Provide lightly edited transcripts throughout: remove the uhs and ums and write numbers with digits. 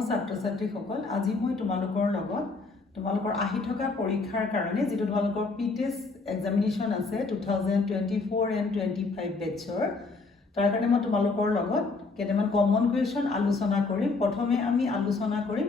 মৰমৰ ছাত্ৰ-ছাত্ৰীসকল আজি মই তোমালোকৰ লগত তোমালোকৰ আহি থকা পৰীক্ষাৰ কাৰণে যেটো তোমালোকৰ পিটেষ্ট এক্সামিনেশ্যন আছে 2024 এণ্ড 25 বেচৰ তাৰ কাৰণে মই তোমালোকৰ লগত কেইটামান কমন কুৱেশ্যন আলোচনা কৰিম প্ৰথমে আমি আলোচনা কৰিম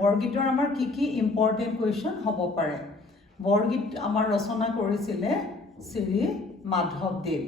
বৰগীতৰ আমাৰ কি ইম্পৰ্টেন্ট কুৱেশ্যন হ'ব পাৰে বৰগীত আমাৰ ৰচনা কৰিছিলে শ্ৰী মাধৱদেৱ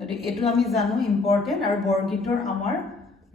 যদি এটো আমি জানো ইম্পৰ্টেন্ট আৰু বৰগীতৰ আমাৰ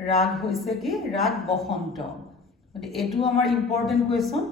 ৰাগ হৈছে কি ৰাগ বসন্ত যদি এটো আমাৰ ইম্পৰ্টেন্ট কুৱেশ্যন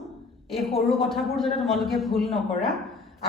এই সৰু কথাবোৰ যদি তোমালোকে ভুল নকৰা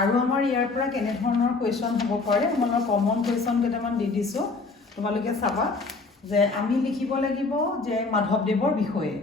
আৰু আমাৰ ইয়াৰ পৰা কেনে ধৰণৰ কুৱেশ্যন হ'ব পাৰে মই কমন কুৱেশ্যন কেইটামান দি দিছো তোমালোকে চাবা যে আমি লিখিব লাগিব যে মাধৱদেৱৰ বিষয়ে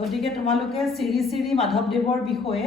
গতিকে তোমালোকে শ্ৰী মাধৱদেৱৰ বিষয়ে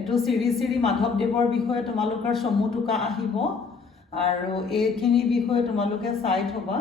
এটো শ্ৰী মাধৱদেৱৰ বিষয়ে তোমালোকৰ চমুটুকা আহিব আৰু এইখিনি বিষয়ে তোমালোকে চাই থবা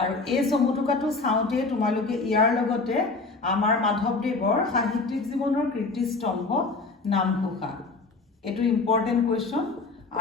আৰু এই চমুটুকাটো চাওঁতে তোমালোকে ইয়াৰ লগতে আমাৰ মাধৱদেৱৰ সাহিত্যিক জীৱনৰ কীৰ্তিস্তম্ভ নামঘোষা এটো ইম্পৰ্টেন্ট কুৱেশ্যন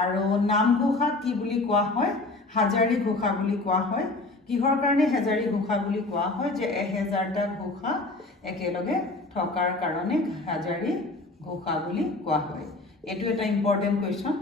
আৰু নামঘোষা কি বুলি কোৱা হয় হাজাৰী ঘোষা বুলি কোৱা হয় কিহৰ কাৰণে হাজাৰী ঘোষা বুলি কোৱা হয় যে 1000টা ঘোষা একেলগে থকাৰ কাৰণে হাজাৰী ঘোষা বুলি কোৱা হয় এটো এটা ইম্পৰ্টেন্ট কুৱেশ্যন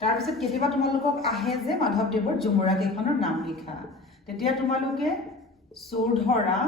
তাৰ পিছত কেতিয়াবা তোমালোকক আহে যে মাধৱদেৱৰ ঝুমুৰা কেইখনৰ নাম লিখা তেতিয়া তোমালোকে চুৰধৰা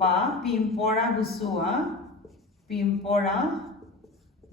বা পিম্পৰা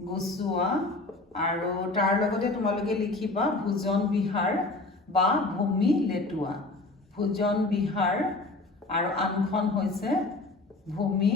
গুচুৱা আৰু তাৰ লগতে তোমালোকে লিখিবা ভোজন বিহাৰ বা ভূমি লেটুৱা ভোজন বিহাৰ আৰু আনখন হৈছে ভূমি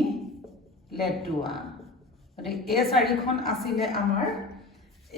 লেটুৱা গতিকে এই চাৰিখন আছিলে আমাৰ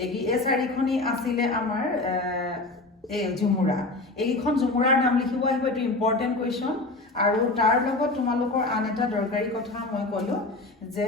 এই চাৰিখনি আছিলে আমাৰ এই ঝুমুৰা এইখন ঝুমুৰাৰ নাম লিখিব আহিব এটো ইম্পৰ্টেন্ট কুৱেশ্যন আৰু তাৰ লগত তোমালোকৰ আন এটা দৰকাৰী কথা মই ক'লো যে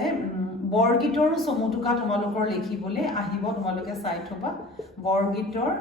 বৰগীতৰ চমুটুকা তোমালোকৰ লিখিবলৈ আহিব তোমালোকে চাই থবা বৰগীতৰ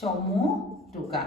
চমুটুকা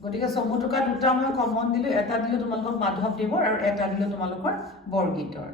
গতিকে চমুটুকা দুটা মই কমন দিলো এটা দিলো তোমালোকৰ মাধৱদেৱৰ আৰু এটা দিলো তোমালোকৰ বৰগীতৰ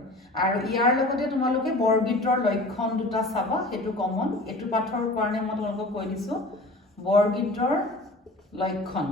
আৰু ইয়াৰ লগতে তোমালোকে বৰগীতৰ লক্ষণ দুটা চাবা হেতু কমন এটু পাঠৰ কাৰণে মই তোমালোকক কৈ দিছো বৰগীতৰ লক্ষণ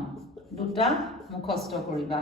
দুটা মুখস্থ কৰিবা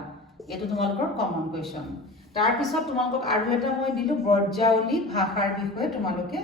এটো তোমালোকৰ কমন কুৱেশ্যন তাৰ পিছত তোমালোকক আৰু এটা মই দিলো বৰ্জাৱলী ভাষাৰ বিষয়ে তোমালোকে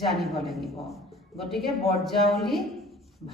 জানিব লাগিব গতিকে বৰ্জাৱলী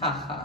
ভাষা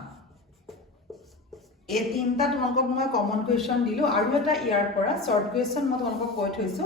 এই তিনটা তোমালোকক মই কমন কুৱেশ্যন দিলো আৰু এটা ইয়াৰ পৰা শৰ্ট কুৱেশ্যন মই তোমালোকক কৈ থৈছো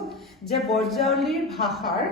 যে বৰ্জাৱলীৰ ভাষাৰ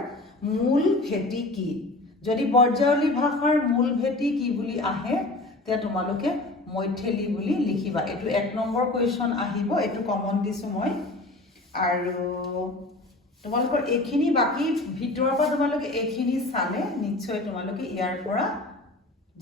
মূল ভেটি কি যদি বৰ্জাৱলী ভাষাৰ মূল ভেটি কি বুলি আহে তে তোমালোকে মৈথিলী বুলি লিখিবা এটো 1 নম্বৰ কুৱেশ্যন আহিব এটো কমন দিছো মই আৰু তোমালোকৰ এইখিনি বাকি ভিতৰৰ পৰা তোমালোকে এইখিনি চালে নিশ্চয় তোমালোকে ইয়াৰ পৰা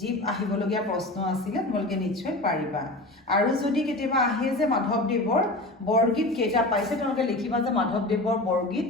জীৱ আহিবলগীয়া প্ৰশ্ন আছিলে তোমালোকে নিশ্চয় পাৰিবা আৰু যদি কেতিয়াবা আহে যে মাধৱদেৱৰ বৰগীত কেইটা পাইছে তোমালোকে লিখিবা যে মাধৱদেৱৰ বৰগীত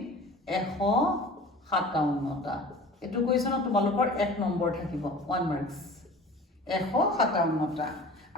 157টা এটো কুৱেশ্যনত তোমালোকৰ 1 নম্বৰ থাকিব 1 মাৰ্কস 157টা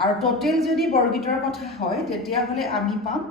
আৰু টোটাল যদি বৰগীতৰ কথা হয় তেতিয়া হলে আমি পাম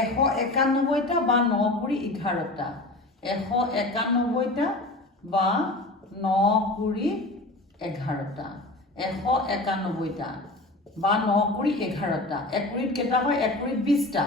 191টা বা 9 কৰি 11টা 191টা বা 9 কৰি 11টা 191টা বা 9 কৰি 11টা একুৰিট কেটা হয় একুৰিট 20টা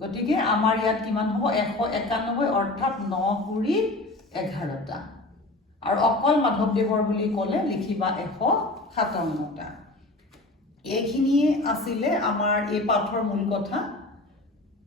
গতিকে আমাৰ ইয়াত কিমান হ'ব 191 অৰ্থাৎ 9 কৰি 11টা আৰু অকল মাধৱদেৱৰ বুলি ক'লে লিখিবা 157টা এইখিনি আছিলে আমাৰ এই পাঠৰ মূল কথা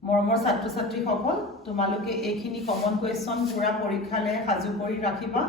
মৰমৰ ছাত্ৰ-ছাত্ৰীসকল তোমালোকে এইখিনি কমন কুৱেশ্যন পুৰা পৰীক্ষালে সাজু কৰি ৰাখিবা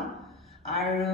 আৰু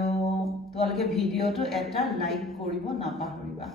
তোমালোকে ভিডিওটো এটা লাইক কৰিব নাপাহৰিবা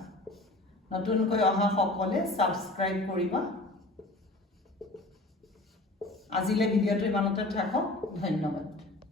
নতুনকৈ অহা সকলে সাবস্ক্ৰাইব কৰিবা আজিলে ভিডিওটো ইমানতে থাকক ধন্যবাদ